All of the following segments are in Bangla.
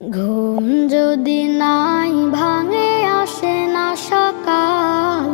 ঘুম যদি নাই ভাঙে আসে না সকাল,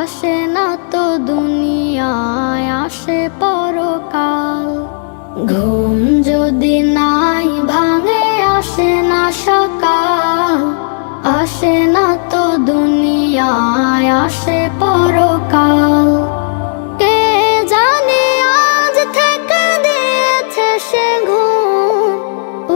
আসে না তো দুনিয়ায় আসে পরকাল। ঘুম যদি নাই ভাঙে আসে না সকাল, আসে না তো দুনিয়ায় আসে পরকাল। কে জানে আজ থেকে দিয়েছে সে ঘুম,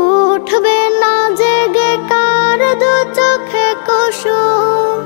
উঠবে না জেগে কার দু চোখে কুসুম।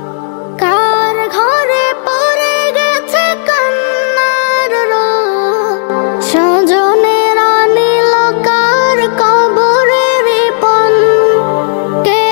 কার ঘরে পড়ে গেছে কান্নার রোদ, স্বজনেরা নিল কার কবরে রিপন। কে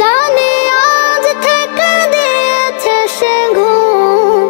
জানে আজ থেকে দিয়েছে সে ঘুম,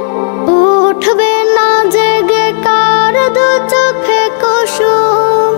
উঠবে না জেগে কার দু চোখে কুসুম।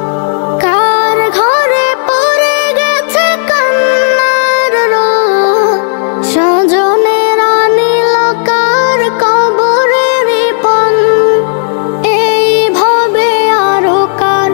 কার ঘরে পড়ে গেছে কান্নার রোদ, স্বজনেরা নিল কার কবরে রিপন। এইভাবে আরো কার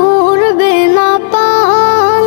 উড়বে না পাল,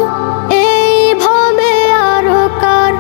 এইভাবে আরো কার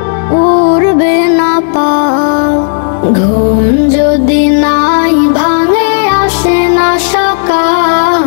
উড়বে না পাল। ঘুম যদি নাই ভাঙে আসে না সকাল,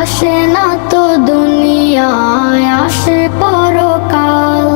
আসে না তো দুনিয়ায় আসে পরকাল।